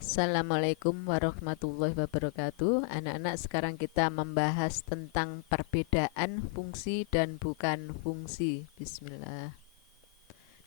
Assalamualaikum warahmatullahi wabarakatuh. Anak-anak, sekarang kita membahas tentang perbedaan fungsi dan bukan fungsi. Bismillah.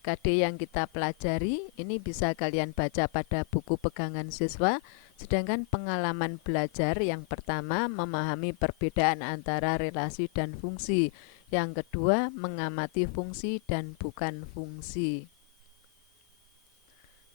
KD yang kita pelajari ini bisa kalian baca pada buku pegangan siswa. Sedangkan pengalaman belajar yang pertama memahami perbedaan antara relasi dan fungsi. Yang kedua mengamati fungsi dan bukan fungsi.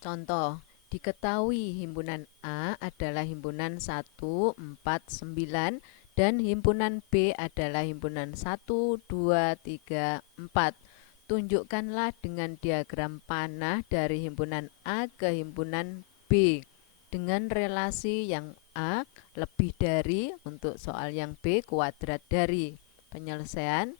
Contoh, diketahui himpunan A adalah himpunan 1, 4, 9 dan himpunan B adalah himpunan 1, 2, 3, 4. Tunjukkanlah dengan diagram panah dari himpunan A ke himpunan B dengan relasi yang A lebih dari, untuk soal yang B kuadrat dari. Penyelesaian,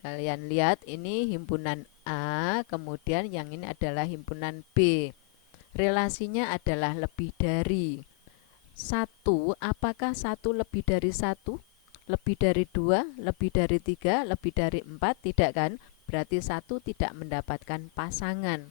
kalian lihat ini himpunan A, kemudian yang ini adalah himpunan B. Relasinya adalah lebih dari satu. Apakah satu lebih dari satu? Lebih dari dua? Lebih dari tiga? Lebih dari empat? Tidak kan? Berarti satu tidak mendapatkan pasangan.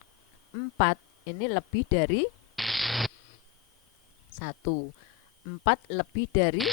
Empat ini lebih dari satu. Empat lebih dari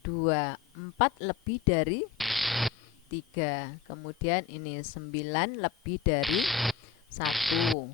dua. Empat lebih dari tiga. Kemudian ini 9 lebih dari satu.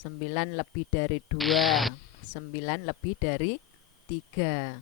9 lebih dari 2, 9 lebih dari 3.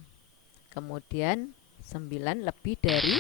Kemudian 9 lebih dari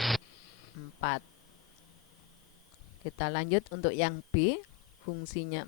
4. Kita lanjut untuk yang B. Fungsinya,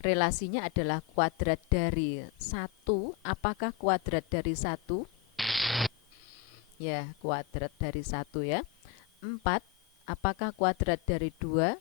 relasinya adalah kuadrat dari 1. Apakah kuadrat dari 1? Ya, kuadrat dari 1 ya. 4. Apakah kuadrat dari 2?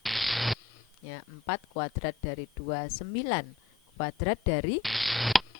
Ya, 4 kuadrat dari 2. 9 kuadrat dari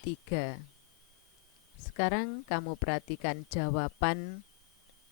3. Sekarang kamu perhatikan jawaban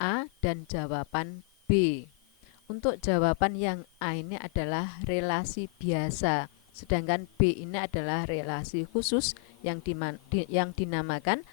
A dan jawaban B. Untuk jawaban yang A ini adalah relasi biasa, sedangkan B ini adalah relasi khusus yang dinamakan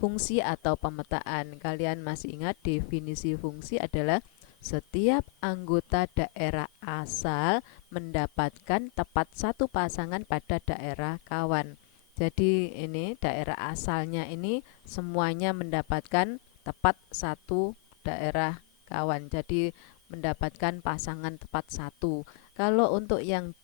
fungsi atau pemetaan. Kalian masih ingat definisi fungsi adalah setiap anggota daerah asal mendapatkan tepat satu pasangan pada daerah kawan. Jadi ini daerah asalnya ini semuanya mendapatkan tepat satu daerah kawan. Jadi mendapatkan pasangan tepat satu. Kalau untuk yang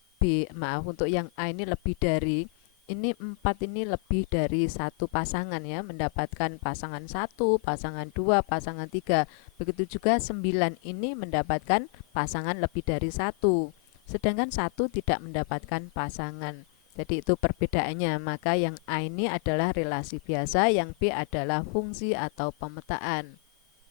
untuk yang A ini lebih dari, ini 4 ini lebih dari satu pasangan ya, mendapatkan pasangan 1, pasangan 2, pasangan 3. Begitu juga 9 ini mendapatkan pasangan lebih dari satu. Sedangkan 1 tidak mendapatkan pasangan. Jadi itu perbedaannya. Maka yang A ini adalah relasi biasa, yang B adalah fungsi atau pemetaan.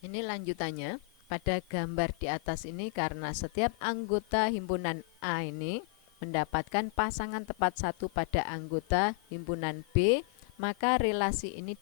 Ini lanjutannya. Pada gambar di atas ini, karena setiap anggota himpunan A ini mendapatkan pasangan tepat satu pada anggota himpunan B, maka relasi ini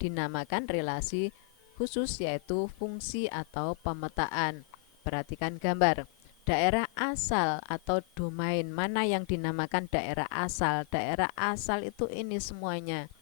dinamakan relasi khusus, yaitu fungsi atau pemetaan. Perhatikan gambar. Daerah asal atau domain, mana yang dinamakan daerah asal? Daerah asal itu ini semuanya.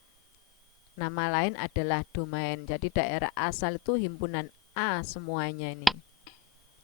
Nama lain adalah domain. Jadi daerah asal itu himpunan A semuanya ini,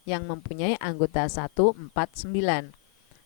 yang mempunyai anggota 1, 4, 9.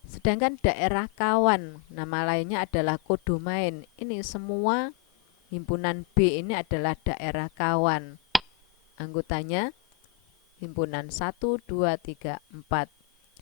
Sedangkan daerah kawan, nama lainnya adalah kodomain. Ini semua himpunan B ini adalah daerah kawan. Anggotanya himpunan 1, 2, 3, 4.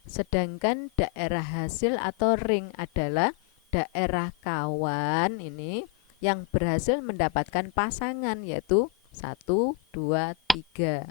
Sedangkan daerah hasil atau ring adalah daerah kawan ini yang berhasil mendapatkan pasangan, yaitu 1, 2, 3.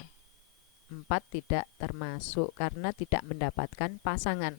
4 tidak termasuk karena tidak mendapatkan pasangan.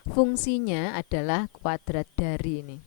Fungsinya adalah kuadrat dari ini.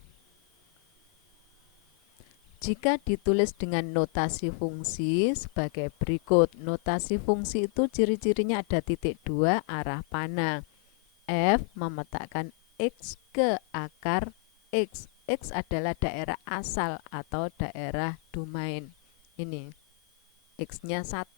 Jika ditulis dengan notasi fungsi sebagai berikut. Notasi fungsi itu ciri-cirinya ada titik 2 arah panah. F memetakan X ke akar X. X adalah daerah asal atau daerah domain. Ini X-nya 1,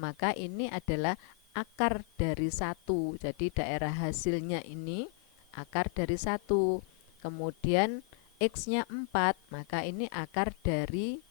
maka ini adalah akar dari 1. Jadi daerah hasilnya ini akar dari 1. Kemudian X-nya 4, maka ini akar dari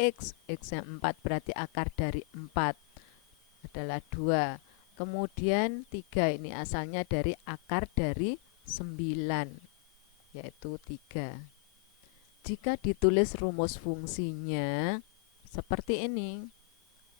X. X-nya 4 berarti akar dari 4 adalah 2. Kemudian 3 ini asalnya dari akar dari 9. yaitu 3. Jika ditulis rumus fungsinya seperti ini,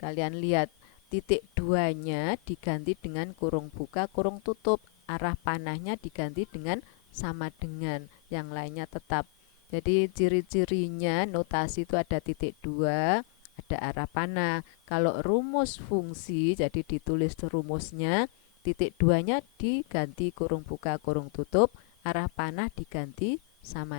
kalian lihat titik 2-nya diganti dengan kurung buka, kurung tutup. Arah panahnya diganti dengan sama dengan, yang lainnya tetap. Jadi ciri-cirinya notasi itu ada titik 2, ada arah panah. Kalau rumus fungsi, jadi ditulis rumusnya, titik 2-nya diganti kurung buka, kurung tutup, arah panah diganti sama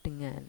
dengan.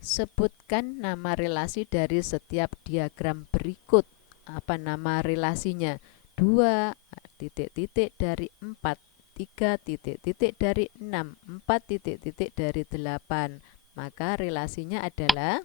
Sebutkan nama relasi dari setiap diagram berikut. Apa nama relasinya? 2 titik-titik dari 4, 3 titik-titik dari 6, 4 titik-titik dari 8. Maka relasinya adalah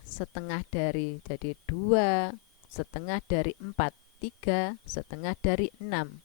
setengah dari. Jadi 2 setengah dari 4, 3 setengah dari 6,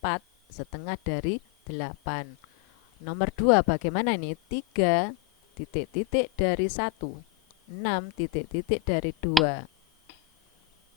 4 setengah dari 8. Nomor 2 bagaimana nih? 3 titik-titik dari 1, 6 titik-titik dari 2.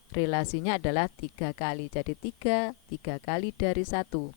Relasinya adalah 3 kali. Jadi 3 kali dari 1,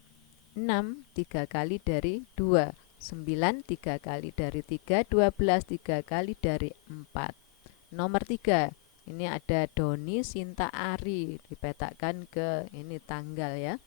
6 3 kali dari 2, 9 3 kali dari 3, 12 3 kali dari 4. Nomor 3, ini ada Doni, Sinta, Ari, dipetakan ke ini tanggal ya.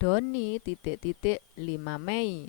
Doni titik-titik 5 Mei,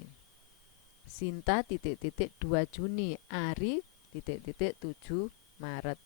Sinta titik-titik 2 Juni, Ari titik-titik 7 Maret.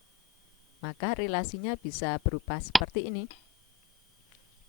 Maka relasinya bisa berupa seperti ini.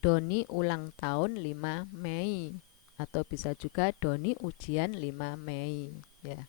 Doni ulang tahun 5 Mei, atau bisa juga Doni ujian 5 Mei ya.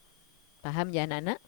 Paham ya anak-anak?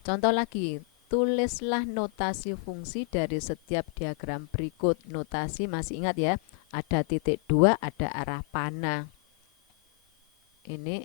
Contoh lagi, tulislah notasi fungsi dari setiap diagram berikut. Notasi masih ingat ya, ada titik 2, ada arah panah. Ini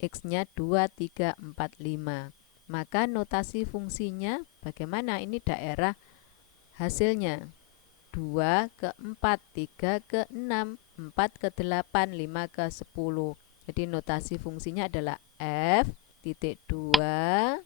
X-nya 2, 3, 4, 5. Maka notasi fungsinya bagaimana? Ini daerah hasilnya. 2 ke 4, 3 ke 6, 4 ke 8, 5 ke 10. Jadi notasi fungsinya adalah F titik 2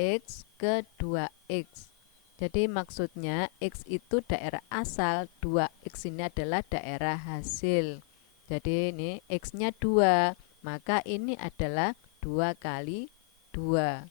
X ke 2X. Jadi maksudnya X itu daerah asal, 2X ini adalah daerah hasil. Jadi ini X-nya 2, maka ini adalah 2 kali 2.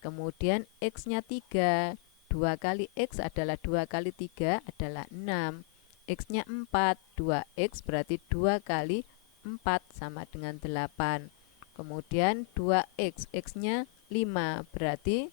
Kemudian X-nya 3, 2 kali X adalah 2 kali 3 adalah 6. X-nya 4, 2X berarti 2 kali 4 sama dengan 8. Kemudian 2X, X-nya 5, berarti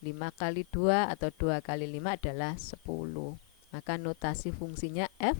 5 kali 2 atau 2 kali 5 adalah 10. Maka notasi fungsinya F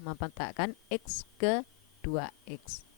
memetakan X ke 2X.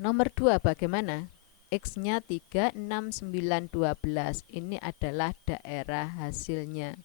Nomor 2 bagaimana? X-nya 3, 6, 9, 12. Ini adalah daerah hasilnya.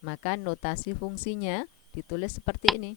Maka notasi fungsinya ditulis seperti ini.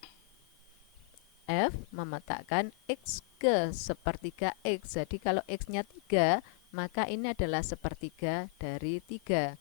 F memetakan X ke sepertiga X. Jadi kalau X-nya 3, maka ini adalah sepertiga dari 3.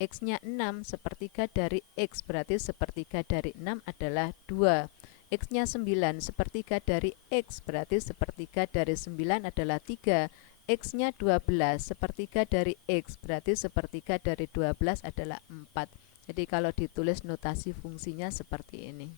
X-nya 6, sepertiga dari X, berarti sepertiga dari 6 adalah 2. X-nya 9, sepertiga dari X, berarti sepertiga dari 9 adalah 3. X-nya 12, sepertiga dari X, berarti sepertiga dari 12 adalah 4. Jadi kalau ditulis notasi fungsinya seperti ini.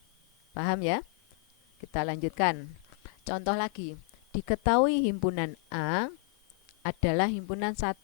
Paham ya? Kita lanjutkan. Contoh lagi. Diketahui himpunan A adalah himpunan 1,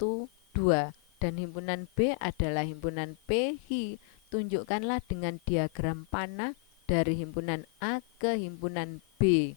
2. Dan himpunan B adalah himpunan P, Hi. Tunjukkanlah dengan diagram panah dari himpunan A ke himpunan B.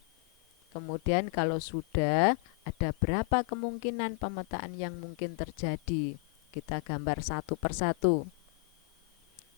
Kemudian kalau sudah, ada berapa kemungkinan pemetaan yang mungkin terjadi? Kita gambar satu persatu.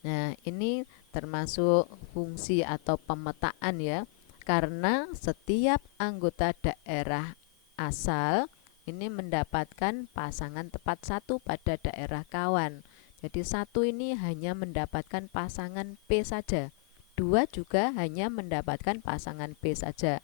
Nah, ini termasuk fungsi atau pemetaan ya. Karena setiap anggota daerah asal ini mendapatkan pasangan tepat 1 pada daerah kawan. Jadi 1 ini hanya mendapatkan pasangan P saja. 2 juga hanya mendapatkan pasangan P saja.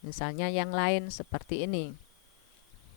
Misalnya yang lain seperti ini.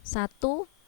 1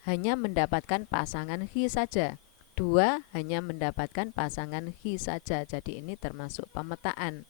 hanya mendapatkan pasangan Hi saja. 2 hanya mendapatkan pasangan Hi saja. Jadi ini termasuk pemetaan.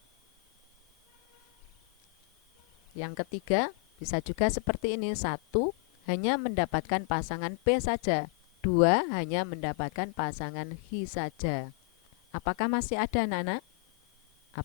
Yang ketiga bisa juga seperti ini. 1 hanya mendapatkan pasangan P saja. 2 hanya mendapatkan pasangan Hi saja. Apakah masih ada anak-anak?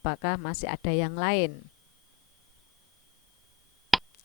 apakah masih ada yang lain?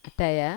Ada ya.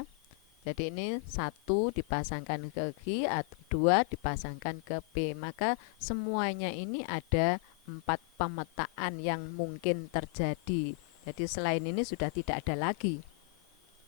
Jadi ini 1 dipasangkan ke Q atau 2 dipasangkan ke P. Maka semuanya ini ada 4 pemetaan yang mungkin terjadi. Jadi selain ini sudah tidak ada lagi.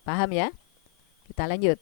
Paham ya? Kita lanjut.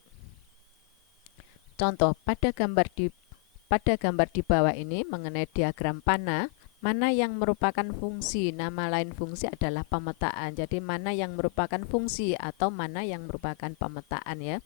Contoh, pada gambar di bawah ini mengenai diagram panah, mana yang merupakan fungsi? Nama lain fungsi adalah pemetaan. Jadi mana yang merupakan fungsi atau mana yang merupakan pemetaan ya.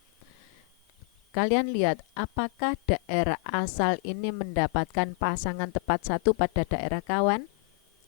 Kalian lihat, apakah daerah asal ini mendapatkan pasangan tepat 1 pada daerah kawan?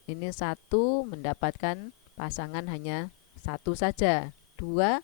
Ini 1 mendapatkan pasangan hanya 1 saja. 2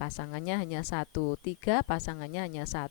pasangannya hanya 1. 3 pasangannya hanya 1.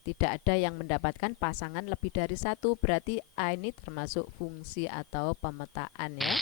Tidak ada yang mendapatkan pasangan lebih dari 1, berarti A ini termasuk fungsi atau pemetaan ya.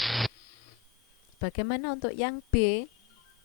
Bagaimana untuk yang B?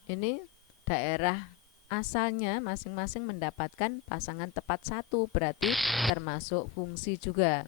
Ini daerah asalnya masing-masing mendapatkan pasangan tepat 1, berarti termasuk fungsi juga.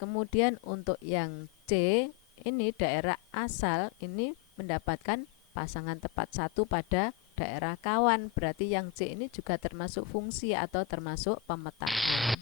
Kemudian untuk yang C, ini daerah asal ini mendapatkan pasangan tepat 1 pada daerah kawan, berarti yang C ini juga termasuk fungsi atau termasuk pemetaan.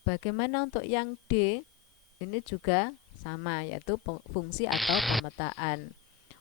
Bagaimana untuk yang D? Ini juga sama, yaitu fungsi atau pemetaan.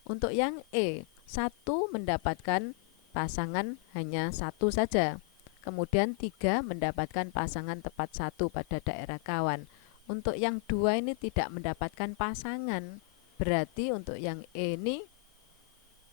Untuk yang E, 1 mendapatkan pasangan hanya 1 saja. Kemudian 3 mendapatkan pasangan tepat 1 pada daerah kawan. Untuk yang 2 ini tidak mendapatkan pasangan. Berarti untuk yang E ini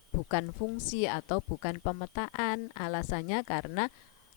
bukan fungsi atau bukan pemetaan. Alasannya karena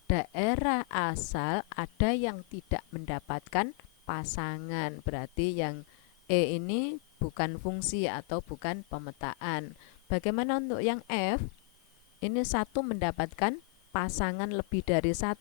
daerah asal ada yang tidak mendapatkan pasangan. Berarti yang E ini bukan fungsi atau bukan pemetaan. Bagaimana untuk yang F? Ini 1 mendapatkan pasangan lebih dari 1.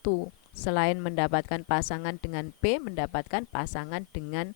Selain mendapatkan pasangan dengan P, mendapatkan pasangan dengan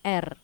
R.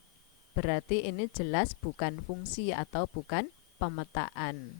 Berarti ini jelas bukan fungsi atau bukan pemetaan.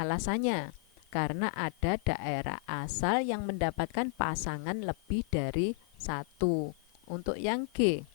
Alasannya, karena ada daerah asal yang mendapatkan pasangan lebih dari 1. Untuk yang G,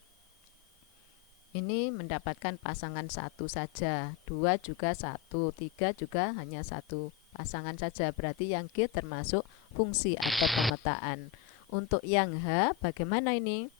ini mendapatkan pasangan 1 saja, 2 juga 1, 3 juga hanya 1 pasangan saja. Berarti yang G termasuk fungsi atau pemetaan. Untuk yang H, bagaimana ini?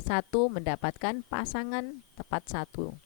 1 mendapatkan pasangan tepat 1.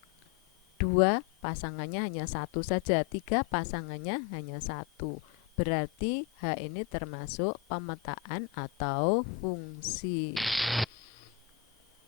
2 pasangannya hanya 1 saja, 3 pasangannya hanya 1. Berarti H ini termasuk pemetaan atau fungsi.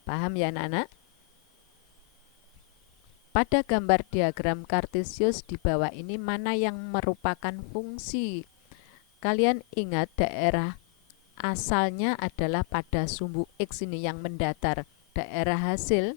Paham ya anak-anak? Pada gambar diagram kartesius di bawah ini mana yang merupakan fungsi? Kalian ingat daerah asalnya adalah pada sumbu X ini yang mendatar. Daerah hasil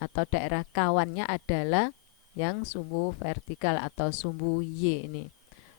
atau daerah kawannya adalah yang sumbu vertikal atau sumbu Y ini.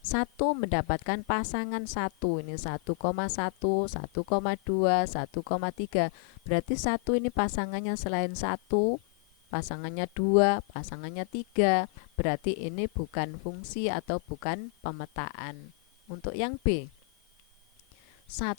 1 mendapatkan pasangan 1, ini 1,1, 1,2, 1,3. Berarti 1 ini pasangannya selain 1, pasangannya 2, pasangannya 3. Berarti ini bukan fungsi atau bukan pemetaan. Untuk yang B, 1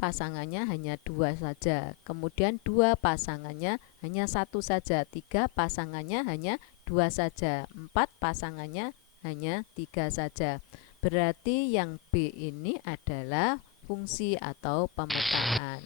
pasangannya hanya 2 saja. Kemudian 2 pasangannya hanya 1 saja. 3 pasangannya hanya 2 saja. 4 pasangannya hanya 3 saja. Berarti yang B ini adalah fungsi atau pemetaan.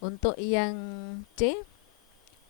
Untuk yang C,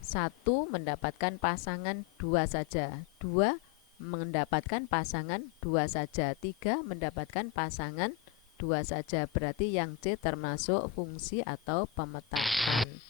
1 mendapatkan pasangan 2 saja. 2 mendapatkan pasangan 2 saja. 3 mendapatkan pasangan 2 saja. Berarti yang C termasuk fungsi atau pemetaan.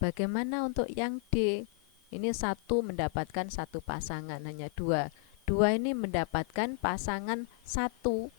Bagaimana untuk yang D? Ini 1 mendapatkan 1 pasangan, hanya 2. 2 ini mendapatkan pasangan 1.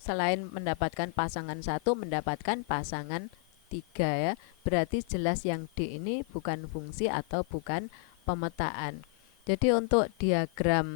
Selain mendapatkan pasangan 1, mendapatkan pasangan 3 ya. Berarti jelas yang D ini bukan fungsi atau bukan pemetaan. Jadi untuk diagram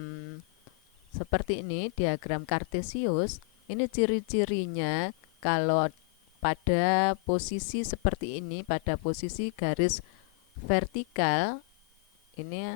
seperti ini, diagram kartesius, ini ciri-cirinya kalau pada posisi seperti ini, pada posisi garis vertikal, ini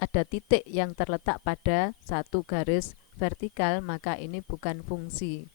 ada titik yang terletak pada satu garis vertikal, maka ini bukan fungsi.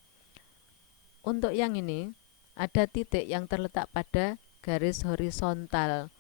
Untuk yang ini, ada titik yang terletak pada garis horizontal,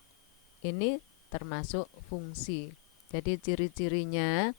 ini termasuk fungsi. Jadi ciri-cirinya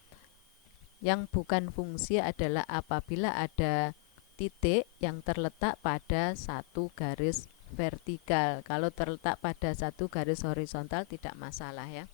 yang bukan fungsi adalah apabila ada titik yang terletak pada satu garis vertikal. Kalau terletak pada satu garis horizontal tidak masalah ya.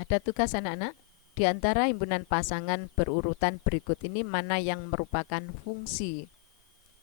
Ada tugas anak-anak. Di antara himpunan pasangan berurutan berikut ini mana yang merupakan fungsi?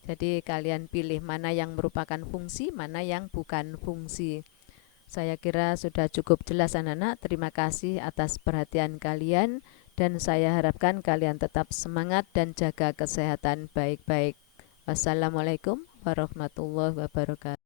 Jadi kalian pilih mana yang merupakan fungsi, mana yang bukan fungsi. Saya kira sudah cukup jelas anak-anak. Terima kasih atas perhatian kalian dan saya harapkan kalian tetap semangat dan jaga kesehatan baik-baik. Wassalamualaikum warahmatullahi wabarakatuh.